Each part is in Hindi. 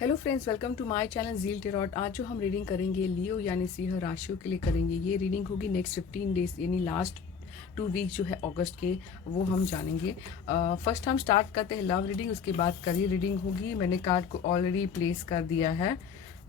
Hello friends, welcome to my channel Zeel tarot. आज जो हम रीडिंग करेंगे लियो यानी सिंह राशियों के लिए करेंगे। ये रीडिंग होगी नेक्स्ट 15 डेज यानी लास्ट 2 वीक जो है अगस्त के, वो हम जानेंगे। फर्स्ट हम स्टार्ट करते हैं लव रीडिंग, उसके बाद करियर रीडिंग होगी। मैंने कार्ड को ऑलरेडी प्लेस कर दिया है।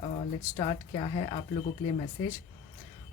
Let's start. क्या है आप लोगों के लिए मैसेज?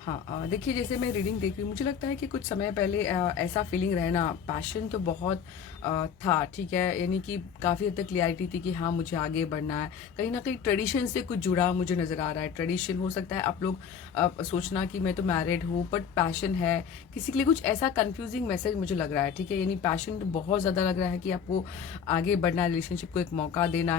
हाँ, देखिए, जैसे मैं रीडिंग देख रही हूँ, मुझे लगता है कि कुछ समय पहले ऐसा फीलिंग रहना, पैशन तो बहुत था, ठीक है, यानी कि काफ़ी हद तक क्लियरिटी थी कि हाँ मुझे आगे बढ़ना है। कहीं ना कहीं ट्रेडिशन से कुछ जुड़ा मुझे नज़र आ रहा है। ट्रेडिशन हो सकता है आप लोग सोचना कि मैं तो मैरिड हूँ बट पैशन है किसी के लिए, कुछ ऐसा कंफ्यूजिंग मैसेज मुझे लग रहा है, ठीक है। यानी पैशन तो बहुत ज़्यादा लग रहा है कि आपको आगे बढ़ना है, रिलेशनशिप को एक मौका देना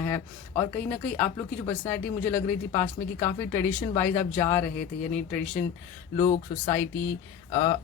है। और कहीं ना कहीं आप लोग की जो पर्सनैलिटी मुझे लग रही थी पास्ट में कि काफ़ी ट्रेडिशन वाइज आप जा रहे थे, यानी ट्रेडिशन, लोग, सोसाइटी,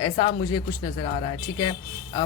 ऐसा मुझे कुछ नज़र आ रहा है, ठीक है।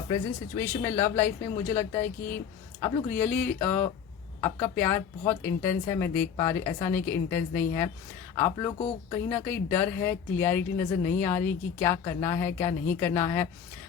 प्रेजेंट सिचुएशन में लव लाइफ में मुझे लगता है कि आप लोग रियली आपका प्यार बहुत इंटेंस है, मैं देख पा रही हूँ। ऐसा नहीं कि इंटेंस नहीं है, आप लोग को कहीं ना कहीं डर है, क्लियरिटी नज़र नहीं आ रही कि क्या करना है क्या नहीं करना है।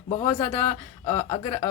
बहुत ज़्यादा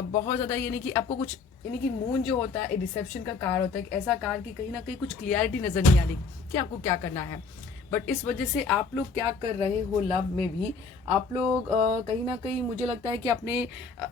बहुत ज़्यादा यानी कि आपको कुछ, यानी कि मून जो होता है रिसेप्शन का कार्ड होता है, ऐसा कार्ड कि कहीं ना कहीं कुछ क्लियरिटी नज़र नहीं आ रही कि आपको क्या करना है। बट इस वजह से आप लोग क्या कर रहे हो लव में भी, आप लोग कहीं ना कहीं मुझे लगता है कि अपने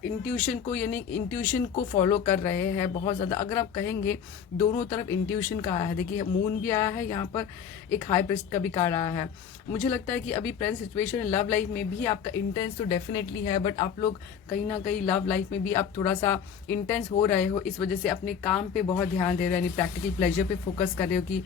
इंट्यूशन को, यानी इंट्यूशन को फॉलो कर रहे हैं बहुत ज़्यादा। अगर आप कहेंगे दोनों तरफ इंट्यूशन का आया है, देखिए मून भी आया है यहाँ पर, एक हाई प्रिस्ट का भी कार्ड आया है। मुझे लगता है कि अभी प्रेजेंट सिचुएशन लव लाइफ में भी आपका इंटेंस तो डेफिनेटली है, बट आप लोग कहीं ना कहीं लव लाइफ में भी आप थोड़ा सा इंटेंस हो रहे हो। इस वजह से अपने काम पे बहुत ध्यान दे रहे हो, यानी प्रैक्टिकल प्लेजर पे फोकस कर रहे हो कि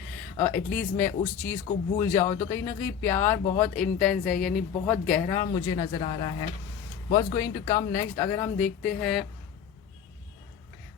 एटलीस्ट मैं उस चीज़ को भूल जाओ। तो कहीं ना कहीं प्यार बहुत इंटेंस है, यानी बहुत गहरा मुझे नज़र आ रहा है। What's going to come next अगर हम देखते हैं,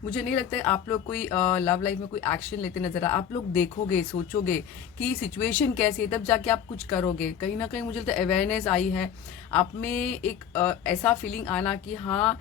मुझे नहीं लगता है आप लोग कोई लव लाइफ में कोई एक्शन लेते नजर आ। आप लोग देखोगे, सोचोगे कि सिचुएशन कैसी है, तब जाके आप कुछ करोगे। कहीं ना कहीं मुझे लगता है अवेयरनेस आई है आप में, एक ऐसा फीलिंग आना कि हाँ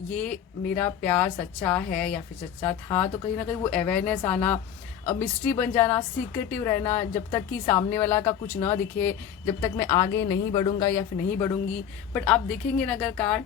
ये मेरा प्यार सच्चा है या फिर सच्चा था। तो कहीं ना कहीं वो अवेयरनेस आना, मिस्ट्री बन जाना, सीक्रेटिव रहना, जब तक कि सामने वाला का कुछ ना दिखे, जब तक मैं आगे नहीं बढ़ूंगा या फिर नहीं बढ़ूंगी। बट आप देखेंगे ना अगर कार्ड,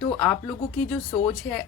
तो आप लोगों की जो सोच है,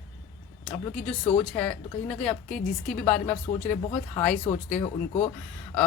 आप लोग की जो सोच है, तो कहीं ना कहीं आपके जिसके भी बारे में आप सोच रहे हो बहुत हाई सोचते हो उनको।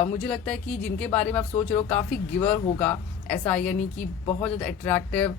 मुझे लगता है कि जिनके बारे में आप सोच रहे हो काफ़ी गिवर होगा ऐसा, यानी कि बहुत ज़्यादा अट्रैक्टिव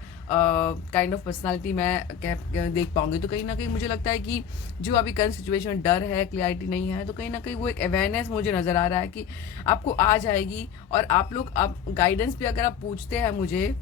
काइंड ऑफ पर्सनालिटी मैं देख पाऊंगी। तो कहीं ना कहीं मुझे लगता है कि जो अभी करंट सिचुएशन में डर है, क्लियरिटी नहीं है, तो कहीं ना कहीं वो एक अवेयरनेस मुझे नज़र आ रहा है कि आपको आ जाएगी। और आप लोग अब गाइडेंस भी अगर आप पूछते हैं मुझे,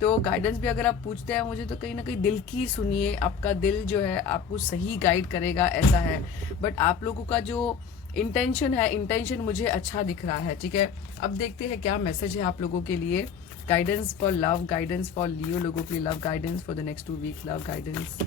तो गाइडेंस भी अगर आप पूछते हैं मुझे, तो कहीं ना कहीं दिल की सुनिए, आपका दिल जो है आपको सही गाइड करेगा, ऐसा है। बट आप लोगों का जो इंटेंशन है, इंटेंशन मुझे अच्छा दिख रहा है, ठीक है। अब देखते हैं क्या मैसेज है आप लोगों के लिए। Guidance for love, guidance for Leo लोगों के लिए love guidance for the next 2 week. Love guidance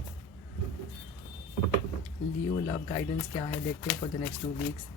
Leo, love guidance क्या है देखते हैं फॉर द नेक्स्ट 2 वीक्स।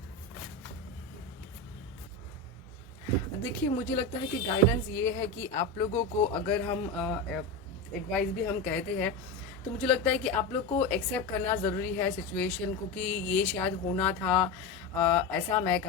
देखिए, मुझे लगता है कि गाइडेंस ये है कि आप लोगों को, अगर हम एडवाइस भी हम कहते हैं, तो मुझे लगता है कि आप लोग को एक्सेप्ट करना ज़रूरी है सिचुएशन को कि ये शायद होना था। ऐसा मैं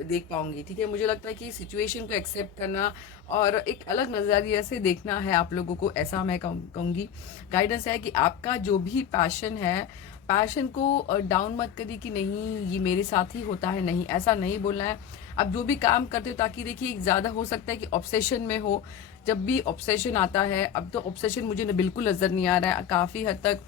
देख पाऊंगी, ठीक है। मुझे लगता है कि सिचुएशन को एक्सेप्ट करना और एक अलग नज़रिए से देखना है आप लोगों को, ऐसा मैं कहूँगी। गाइडेंस है कि आपका जो भी पैशन है, पैशन को डाउन मत करिए कि नहीं ये मेरे साथ ही होता है, नहीं, ऐसा नहीं बोलना है। आप जो भी काम करते हो, ताकि देखिए ज़्यादा हो सकता है कि ऑब्सेशन में हो। जब भी ऑब्सेशन आता है, अब तो ऑब्सेशन मुझे बिल्कुल नज़र नहीं आ रहा है, काफ़ी हद तक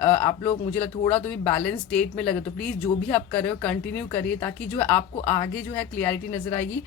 आप लोग मुझे थोड़ा तो भी बैलेंस स्टेट में लगे। तो प्लीज़ जो भी आप कर रहे हो कंटिन्यू करिए, ताकि जो है आपको आगे जो है क्लियरिटी नज़र आएगी।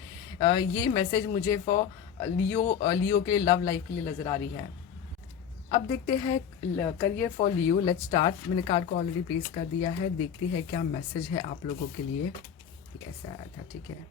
ये मैसेज मुझे फॉर लियो के लिए, लव लाइफ के लिए नज़र आ रही है। अब देखते हैं career for Leo. Let's start. मैंने कार्ड को ऑलरेडी प्लेस कर दिया है, देखते हैं क्या मैसेज है आप लोगों के लिए। ऐसा आया था, ठीक है।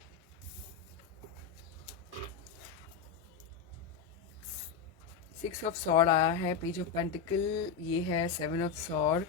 6 ऑफ सॉर्ड आया है, पेज ऑफ पेंटिकल, ये है 7 ऑफ सॉर्ड,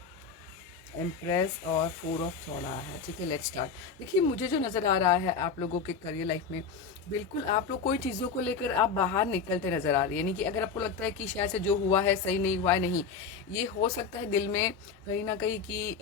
एम्प्रेस और 4 ऑफ सॉर्ड आया है, ठीक है। Let's start. देखिए, मुझे जो नज़र आ रहा है आप लोगों के करियर लाइफ में, बिल्कुल आप लोग कोई चीज़ों को लेकर आप बाहर निकलते नज़र आ रही है। यानी कि अगर आपको लगता है कि शायद से जो हुआ है सही नहीं हुआ है, नहीं, ये हो सकता है दिल में कहीं ना कहीं कि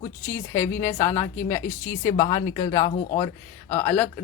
कुछ चीज़ हैवीनेस आना कि मैं इस चीज़ से बाहर निकल रहा हूँ और अलग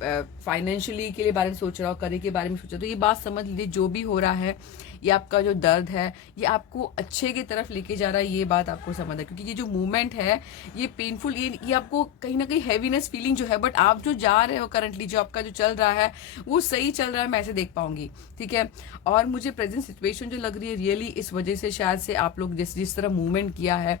फाइनेंशियली के लिए बारे में सोच रहा हूँ, करियर के बारे में सोच रहा हूँ। तो ये बात समझ लीजिए, जो भी हो रहा है ये आपका जो दर्द है ये आपको अच्छे की तरफ लेके जा रहा है, ये बात आपको समझ है। क्योंकि ये जो मूवमेंट है ये पेनफुल, ये आपको कहीं ना कहीं हैवीनेस फीलिंग जो है, बट आप जो जा रहे हो करंटली, जो आपका जो चल रहा है वो सही चल रहा है, मैं ऐसे देख पाऊंगी, ठीक है। और मुझे प्रेजेंट सिचुएशन जो लग रही है रियली इस वजह से शायद से आप लोग जिस तरह मूवमेंट किया है,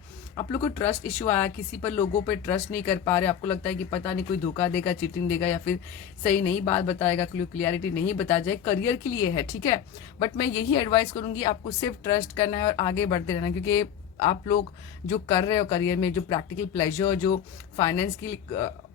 आप लोग को ट्रस्ट इशू आया, किसी पर लोगों पर ट्रस्ट नहीं कर पा रहे, आपको लगता है कि पता नहीं कोई धोखा देगा, चीटिंग देगा, या फिर सही नहीं बात बताएगा, क्लियरिटी नहीं बता जाए, करियर के लिए है, ठीक है। बट मैं यही एडवाइस करूंगी आपको सिर्फ ट्रस्ट करना है और आगे बढ़ते रहना, क्योंकि आप लोग जो कर रहे हो करियर में, जो प्रैक्टिकल प्लेजर, जो फाइनेंस की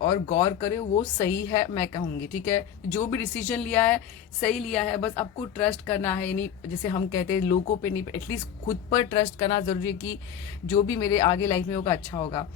और गौर करे वो सही है मैं कहूँगी, ठीक है। जो भी डिसीजन लिया है सही लिया है, बस आपको ट्रस्ट करना है। यानी जैसे हम कहते हैं लोगों पे नहीं, एटलीस्ट खुद पर ट्रस्ट करना जरूरी है कि जो भी मेरे आगे लाइफ में होगा अच्छा होगा।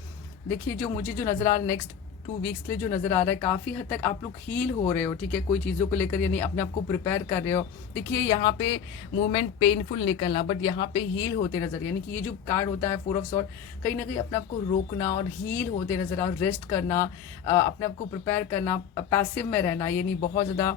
देखिए जो मुझे जो नजर आ रहा है नेक्स्ट 2 वीक्स के लिए जो नजर आ रहा है, काफी हद तक आप लोग हील हो रहे हो, ठीक है, कोई चीजों को लेकर, यानी अपने आप को प्रिपेयर कर रहे हो। देखिए यहाँ पे मूवमेंट पेनफुल निकलना, बट यहाँ पे हील होते नजर, यानी कि ये जो कार्ड होता है 4 ऑफ सॉर्ड, कहीं ना कहीं अपने आप को रोकना और हील होते नजर आ, रेस्ट करना, अपने आप को प्रिपेयर करना, पैसिव में रहना, यानी बहुत ज्यादा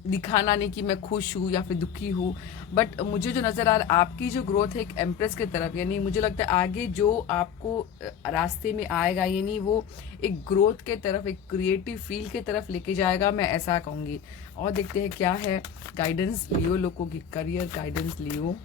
दिखाना नहीं कि मैं खुश हूँ या फिर दुखी हूँ। बट मुझे जो नज़र आ रहा है आपकी जो ग्रोथ है एक एम्प्रेस की तरफ, यानी मुझे लगता है आगे जो आपको रास्ते में आएगा, यानी वो एक ग्रोथ के तरफ, एक क्रिएटिव फील्ड के तरफ लेके जाएगा, मैं ऐसा कहूँगी। और देखते हैं क्या है गाइडेंस लियो लोगों की, करियर गाइडेंस लियो।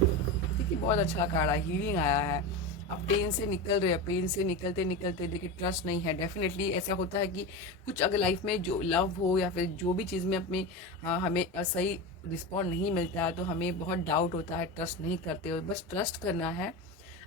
देखिए बहुत अच्छा कार्ड है, हीलिंग आया है। आप पेन से निकल रहे हैं, पेन से निकलते निकलते देखिए ट्रस्ट नहीं है। डेफिनेटली ऐसा होता है कि कुछ अगर लाइफ में जो लव हो या फिर जो भी चीज़ में अपने हमें सही रिस्पॉन्ड नहीं मिलता है तो हमें बहुत डाउट होता है, ट्रस्ट नहीं करते हो। बस ट्रस्ट करना है,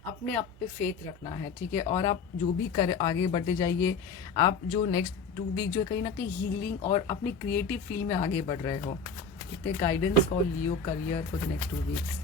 अपने आप पे फेथ रखना है, ठीक है। और आप जो भी कर आगे बढ़ते जाइए। आप जो नेक्स्ट 2 वीक जो है कहीं ना कहीं हीलिंग और अपनी क्रिएटिव फील्ड में आगे बढ़ रहे हो। ठीक है, guidance for Leo career for the next 2 weeks.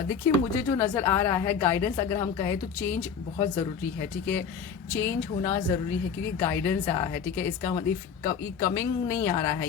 देखिए मुझे जो नज़र आ रहा है गाइडेंस, अगर हम कहें तो चेंज बहुत ज़रूरी है, ठीक है। चेंज होना ज़रूरी है क्योंकि गाइडेंस आया है, ठीक है। इसका मतलब ये कमिंग नहीं आ रहा है,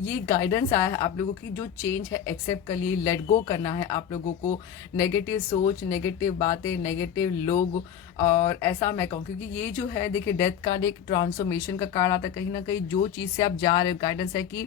ये गाइडेंस आया है आप लोगों की। जो चेंज है एक्सेप्ट कर लिए, लेट गो करना है आप लोगों को। नेगेटिव सोच, नेगेटिव बातें, नेगेटिव लोग, और ऐसा मैं कहूँ क्योंकि ये जो है देखिए डेथ कार्ड एक ट्रांसफॉर्मेशन का कार्ड आता है। कहीं ना कहीं जो चीज़ से आप जा रहे हो, गाइडेंस है कि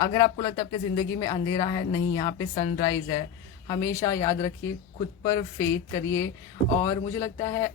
अगर आपको लगता है आपकी ज़िंदगी में अंधेरा है, नहीं, यहाँ पे सनराइज है। हमेशा याद रखिए, खुद पर फेथ करिए। और मुझे लगता है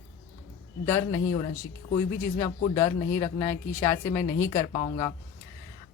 डर नहीं होना चाहिए, कोई भी चीज़ में आपको डर नहीं रखना है कि शायद से मैं नहीं कर पाऊंगा।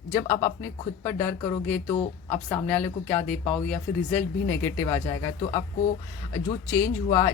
जब आप अपने खुद पर डर करोगे तो आप सामने वाले को क्या दे पाओगे, या फिर रिजल्ट भी नेगेटिव आ जाएगा। तो आपको जो चेंज हुआ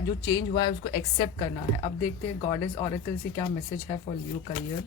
है उसको एक्सेप्ट करना है। अब देखते हैं गॉडेस ऑरेकल से क्या मैसेज है for Leo career.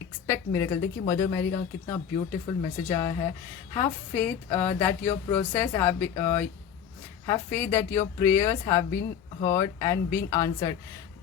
Expect miracle. देखिए मदर मैरी का कितना ब्यूटीफुल मैसेज आया है। Have faith that your process have faith that your prayers have been heard and being answered.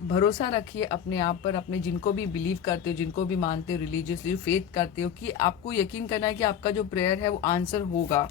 भरोसा रखिए अपने आप पर, अपने जिनको भी बिलीव करते हो, जिनको भी मानते हो, रिलीजियसली फेथ करते हो, कि आपको यकीन करना है कि आपका जो प्रेयर है वो आंसर होगा,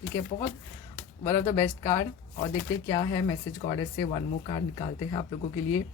ठीक है। बहुत one of the best card. और देखते हैं क्या है मैसेज गॉडेस से। 1 मोर कार्ड निकालते हैं आप लोगों के लिए।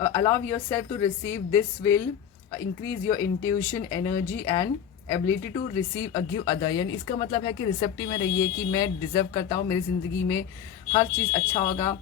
Allow yourself to receive this will increase your intuition, energy and ability to receive a give other. यानी इसका मतलब है कि रिसेप्टिव में रहिए कि मैं डिजर्व करता हूँ, मेरी ज़िंदगी में हर चीज़ अच्छा होगा।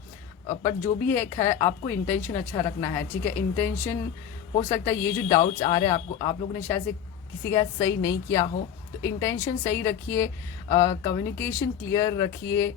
पर जो भी एक है आपको इंटेंशन अच्छा रखना है, ठीक है। इंटेंशन हो सकता है ये जो डाउट्स आ रहे हैं आपको, आप लोगों ने शायद से किसी के साथ सही नहीं किया हो, तो इंटेंशन सही रखिए, कम्युनिकेशन क्लियर रखिए,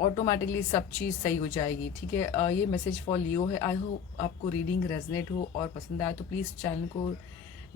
ऑटोमेटिकली सब चीज़ सही हो जाएगी, ठीक है। ये मैसेज फॉर लियो है। आई होप आपको रीडिंग रेजनेट हो और पसंद आए तो प्लीज़ चैनल को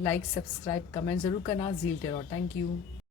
लाइक, सब्सक्राइब, कमेंट ज़रूर करना। Zeel tarot, thank you.